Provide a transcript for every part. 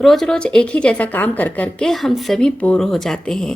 रोज रोज एक ही जैसा काम कर कर के हम सभी बोर हो जाते हैं।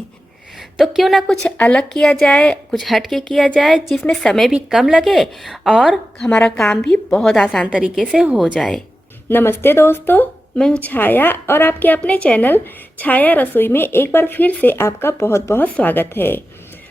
तो क्यों ना कुछ अलग किया जाए, कुछ हट के किया जाए जिसमें समय भी कम लगे और हमारा काम भी बहुत आसान तरीके से हो जाए। नमस्ते दोस्तों, मैं हूँ छाया और आपके अपने चैनल छाया रसोई में एक बार फिर से आपका बहुत बहुत स्वागत है।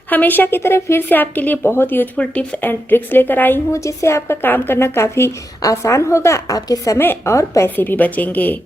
हमेशा की तरह फिर से आपके लिए बहुत यूजफुल टिप्स एंड ट्रिक्स लेकर आई हूँ, जिससे आपका काम करना काफ़ी आसान होगा, आपके समय और पैसे भी बचेंगे।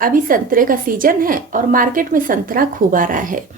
अभी संतरे का सीजन है और मार्केट में संतरा खूब आ रहा है।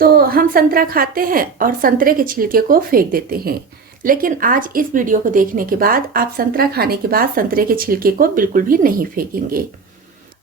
तो हम संतरा खाते हैं और संतरे के छिलके को फेंक देते हैं। लेकिन आज इस वीडियो को देखने के बाद आप संतरा खाने के बाद संतरे के छिलके को बिल्कुल भी नहीं फेंकेंगे।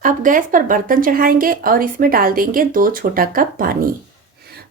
आप गैस पर बर्तन चढ़ाएंगे और इसमें डाल देंगे 2 छोटा कप पानी।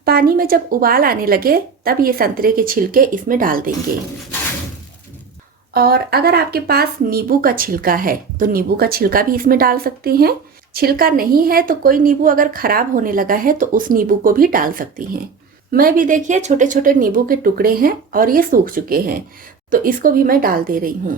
पानी में जब उबाल आने लगे तब ये संतरे के छिलके इसमें डाल देंगे। और अगर आपके पास नींबू का छिलका है तो नींबू का छिलका भी इसमें डाल सकती हैं। छिलका नहीं है तो कोई नींबू अगर खराब होने लगा है तो उस नींबू को भी डाल सकती हैं। मैं भी देखिए छोटे छोटे नींबू के टुकड़े हैं और ये सूख चुके हैं, तो इसको भी मैं डाल दे रही हूँ।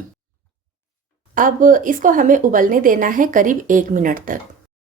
अब इसको हमें उबलने देना है करीब 1 मिनट तक।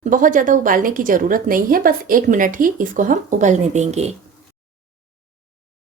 बहुत ज़्यादा उबालने की ज़रूरत नहीं है, बस 1 मिनट ही इसको हम उबलने देंगे।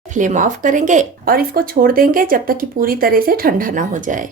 फ्लेम ऑफ करेंगे और इसको छोड़ देंगे जब तक कि पूरी तरह से ठंडा ना हो जाए।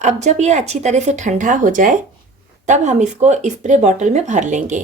अब जब ये अच्छी तरह से ठंडा हो जाए तब हम इसको स्प्रे बॉटल में भर लेंगे।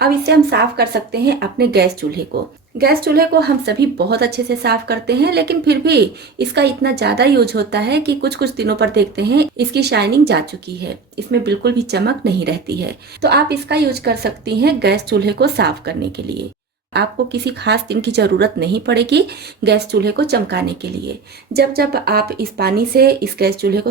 अब इससे हम साफ कर सकते हैं अपने गैस चूल्हे को। गैस चूल्हे को हम सभी बहुत अच्छे से साफ करते हैं, लेकिन फिर भी इसका इतना ज़्यादा यूज होता है कि कुछ कुछ दिनों पर देखते हैं इसकी शाइनिंग जा चुकी है, इसमें बिल्कुल भी चमक नहीं रहती है। तो आप इसका यूज कर सकती हैं गैस चूल्हे को साफ करने के लिए। आपको किसी खास दिन की ज़रूरत नहीं पड़ेगी गैस चूल्हे को चमकाने के लिए। जब जब आप इस पानी से इस गैस चूल्हे को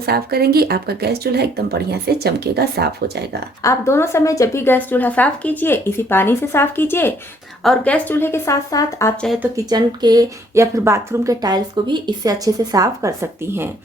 साफ करेंगी, आपका गैस चूल्हा एकदम बढ़िया से चमकेगा, साफ हो जाएगा। आप दोनों समय जब भी गैस चूल्हा साफ कीजिए इसी पानी से साफ कीजिए। और गैस चूल्हे के साथ साथ आप चाहे तो किचन के या फिर बाथरूम के टाइल्स को भी इससे अच्छे से साफ कर सकती हैं।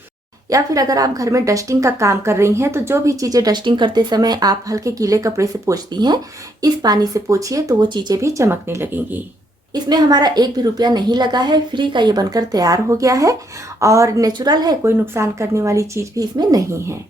या फिर अगर आप घर में डस्टिंग का काम कर रही हैं तो जो भी चीज़ें डस्टिंग करते समय आप हल्के गीले कपड़े से पोंछती हैं, इस पानी से पोंछिए तो वो चीज़ें भी चमकने लगेंगी। इसमें हमारा 1 भी रुपया नहीं लगा है, फ्री का ये बनकर तैयार हो गया है और नेचुरल है, कोई नुकसान करने वाली चीज़ भी इसमें नहीं है।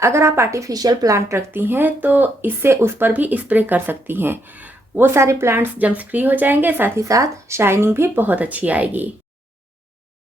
अगर आप आर्टिफिशियल प्लांट रखती हैं तो इससे उस पर भी स्प्रे कर सकती हैं। वो सारे प्लांट्स जम्स फ्री हो जाएंगे, साथ ही साथ शाइनिंग भी बहुत अच्छी आएगी।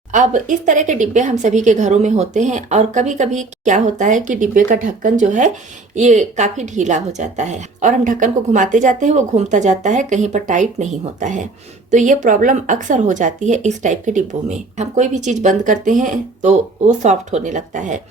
अब इस तरह के डिब्बे हम सभी के घरों में होते हैं और कभी कभी क्या होता है कि डिब्बे का ढक्कन जो है ये काफ़ी ढीला हो जाता है और हम ढक्कन को घुमाते जाते हैं, वो घूमता जाता है, कहीं पर टाइट नहीं होता है। तो ये प्रॉब्लम अक्सर हो जाती है इस टाइप के डिब्बों में। हम कोई भी चीज़ बंद करते हैं तो वो सॉफ्ट होने लगता है।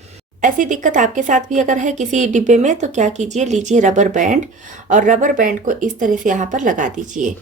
ऐसी दिक्कत आपके साथ भी अगर है किसी डिब्बे में तो क्या कीजिए, लीजिए रबर बैंड और रबर बैंड को इस तरह से यहाँ पर लगा दीजिए।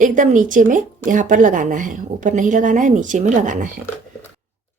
एकदम नीचे में यहाँ पर लगाना है, ऊपर नहीं लगाना है, नीचे में लगाना है।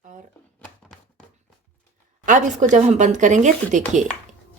और अब इसको जब हम बंद करेंगे तो देखिए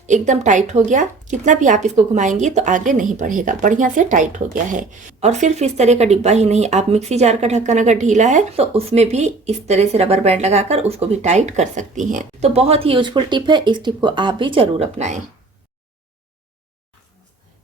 एकदम टाइट हो गया। कितना भी आप इसको घुमाएंगी तो आगे नहीं बढ़ेगा, बढ़िया से टाइट हो गया है। और सिर्फ इस तरह का डिब्बा ही नहीं, आप मिक्सी जार का ढक्कन अगर ढीला है तो उसमें भी इस तरह से रबर बैंड लगाकर उसको भी टाइट कर सकती हैं। तो बहुत ही यूजफुल टिप है, इस टिप को आप भी जरूर अपनाएं।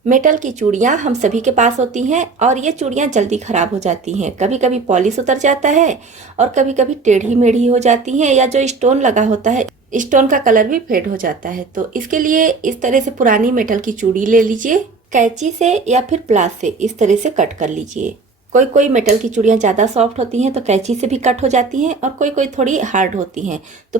मेटल की चूड़ियाँ हम सभी के पास होती हैं और ये चूड़ियाँ जल्दी ख़राब हो जाती हैं। कभी कभी पॉलिश उतर जाता है और कभी कभी टेढ़ी मेढ़ी हो जाती हैं, या जो स्टोन लगा होता है स्टोन का कलर भी फेड हो जाता है। तो इसके लिए इस तरह से पुरानी मेटल की चूड़ी ले लीजिए, कैंची से या फिर प्लास से इस तरह से कट कर लीजिए। कोई कोई मेटल की चूड़ियाँ ज़्यादा सॉफ्ट होती हैं तो कैंची से भी कट हो जाती हैं और कोई कोई थोड़ी हार्ड होती हैं तो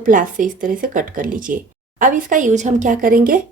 प्लास से इस तरह से कट कर लीजिए। अब इसका यूज हम क्या करेंगे,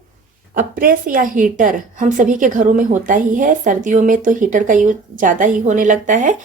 अब प्रेस या हीटर हम सभी के घरों में होता ही है। सर्दियों में तो हीटर का यूज ज़्यादा ही होने लगता है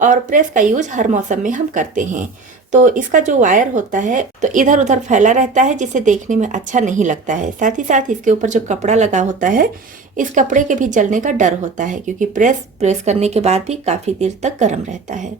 और प्रेस का यूज हर मौसम में हम करते हैं। तो इसका जो वायर होता है तो इधर उधर फैला रहता है, जिससे देखने में अच्छा नहीं लगता है। साथ ही साथ इसके ऊपर जो कपड़ा लगा होता है, इस कपड़े के भी जलने का डर होता है, क्योंकि प्रेस करने के बाद भी काफ़ी देर तक गर्म रहता है।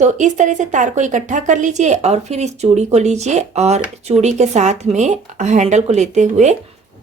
तो इस तरह से तार को इकट्ठा कर लीजिए और फिर इस चूड़ी को लीजिए और चूड़ी के साथ में हैंडल को लेते हुए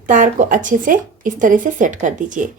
तार को अच्छे से इस तरह से सेट कर दीजिए।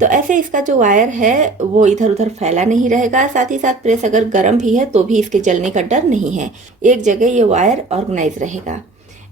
तो ऐसे इसका जो वायर है वो इधर उधर फैला नहीं रहेगा। साथ ही साथ प्रेस अगर गर्म भी है तो भी इसके जलने का डर नहीं है, एक जगह ये वायर ऑर्गेनाइज रहेगा।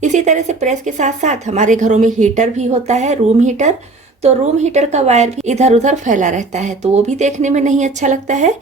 इसी तरह से प्रेस के साथ साथ हमारे घरों में हीटर भी होता है, रूम हीटर। तो रूम हीटर का वायर भी इधर उधर फैला रहता है तो वो भी देखने में नहीं अच्छा लगता है।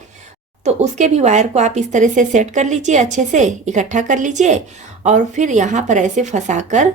तो उसके भी वायर को आप इस तरह से सेट कर लीजिए, अच्छे से इकट्ठा कर लीजिए और फिर यहाँ पर ऐसे फंसाकर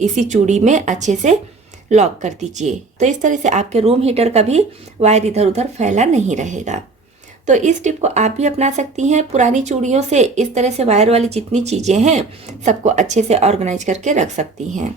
इसी चूड़ी में अच्छे से लॉक कर दीजिए। तो इस तरह से आपके रूम हीटर का भी वायर इधर उधर फैला नहीं रहेगा। तो इस टिप को आप भी अपना सकती हैं। पुरानी चूड़ियों से इस तरह से वायर वाली जितनी चीज़ें हैं सबको अच्छे से ऑर्गेनाइज करके रख सकती हैं।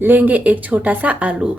लेंगे एक छोटा सा आलू।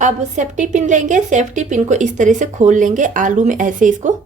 अब सेफ्टी पिन लेंगे, सेफ्टी पिन को इस तरह से खोल लेंगे, आलू में ऐसे इसको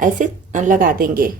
ऐसे लगा देंगे।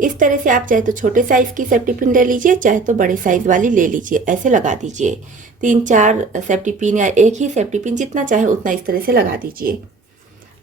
इस तरह से आप चाहे तो छोटे साइज़ की सेफ्टी पिन ले लीजिए, चाहे तो बड़े साइज़ वाली ले लीजिए, ऐसे लगा दीजिए। 3-4 सेफ्टी पिन या एक ही सेफ्टी पिन जितना चाहे उतना इस तरह से लगा दीजिए।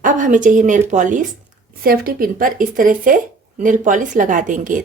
अब हमें चाहिए नेल पॉलिश। सेफ्टी पिन पर इस तरह से नेल पॉलिश लगा देंगे।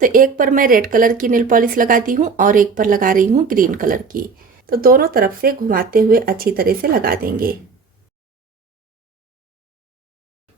तो एक पर मैं रेड कलर की नेल पॉलिश लगाती हूँ और एक पर लगा रही हूँ ग्रीन कलर की। तो दोनों तरफ से घुमाते हुए अच्छी तरह से लगा देंगे।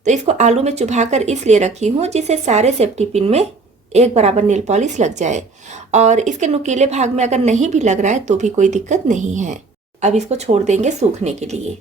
तो इसको आलू में चुभाकर इसलिए रखी हूँ जिससे सारे सेफ्टी पिन में एक बराबर नेल पॉलिश लग जाए और इसके नुकीले भाग में अगर नहीं भी लग रहा है तो भी कोई दिक्कत नहीं है। अब इसको छोड़ देंगे सूखने के लिए।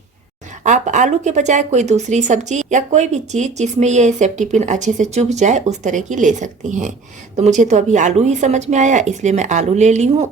आप आलू के बजाय कोई दूसरी सब्जी या कोई भी चीज़ जिसमें ये सेफ्टी पिन अच्छे से चुभ जाए उस तरह की ले सकती हैं। तो मुझे तो अभी आलू ही समझ में आया इसलिए मैं आलू ले ली हूँ।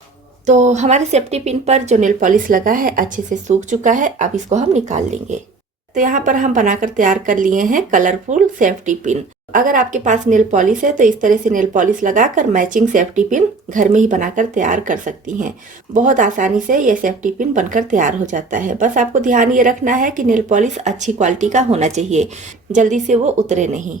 तो हमारे सेफ्टी पिन पर जो नेल पॉलिश लगा है अच्छे से सूख चुका है। अब इसको हम निकाल लेंगे। तो यहाँ पर हम बनाकर तैयार कर लिए हैं कलरफुल सेफ्टी पिन। अगर आपके पास नेल पॉलिश है तो इस तरह से नेल पॉलिश लगाकर मैचिंग सेफ्टी पिन घर में ही बनाकर तैयार कर सकती हैं। बहुत आसानी से ये सेफ्टी पिन बनकर तैयार हो जाता है। बस आपको ध्यान ये रखना है कि नेल पॉलिश अच्छी क्वालिटी का होना चाहिए, जल्दी से वो उतरे नहीं।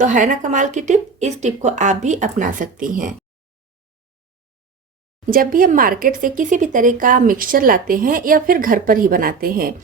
तो है ना कमाल की टिप। इस टिप को आप भी अपना सकती हैं। जब भी हम मार्केट से किसी भी तरह का मिक्सचर लाते हैं या फिर घर पर ही बनाते हैं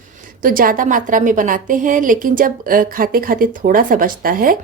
तो ज़्यादा मात्रा में बनाते हैं, लेकिन जब खाते खाते थोड़ा सा बचता है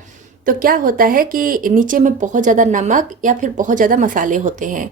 तो क्या होता है कि नीचे में बहुत ज़्यादा नमक या फिर बहुत ज़्यादा मसाले होते हैं।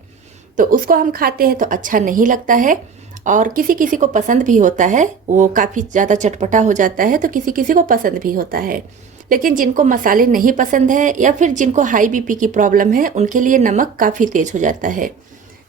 तो उसको हम खाते हैं तो अच्छा नहीं लगता है और किसी किसी को पसंद भी होता है, वो काफ़ी ज़्यादा चटपटा हो जाता है तो किसी किसी को पसंद भी होता है। लेकिन जिनको मसाले नहीं पसंद है या फिर जिनको हाई बीपी की प्रॉब्लम है उनके लिए नमक काफ़ी तेज़ हो जाता है।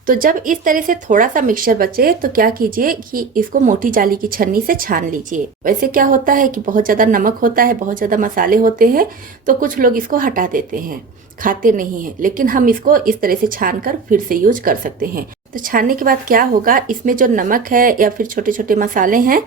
तो जब इस तरह से थोड़ा सा मिक्सचर बचे तो क्या कीजिए कि इसको मोटी जाली की छन्नी से छान लीजिए। वैसे क्या होता है कि बहुत ज़्यादा नमक होता है, बहुत ज़्यादा मसाले होते हैं तो कुछ लोग इसको हटा देते हैं, खाते नहीं हैं, लेकिन हम इसको इस तरह से छान कर फिर से यूज कर सकते हैं। तो छानने के बाद क्या होगा, इसमें जो नमक है या फिर छोटे छोटे मसाले हैं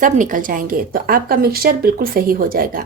सब निकल जाएंगे, तो आपका मिक्सचर बिल्कुल सही हो जाएगा।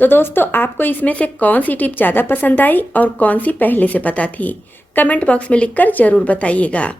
तो दोस्तों, आपको इसमें से कौन सी टिप ज़्यादा पसंद आई और कौन सी पहले से पता थी, कमेंट बॉक्स में लिखकर ज़रूर बताइएगा।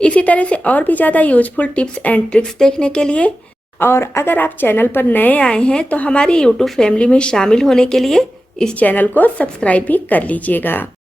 इसी तरह से और भी ज़्यादा यूजफुल टिप्स एंड ट्रिक्स देखने के लिए, और अगर आप चैनल पर नए आए हैं तो हमारी यूट्यूब फैमिली में शामिल होने के लिए इस चैनल को सब्सक्राइब भी कर लीजिएगा।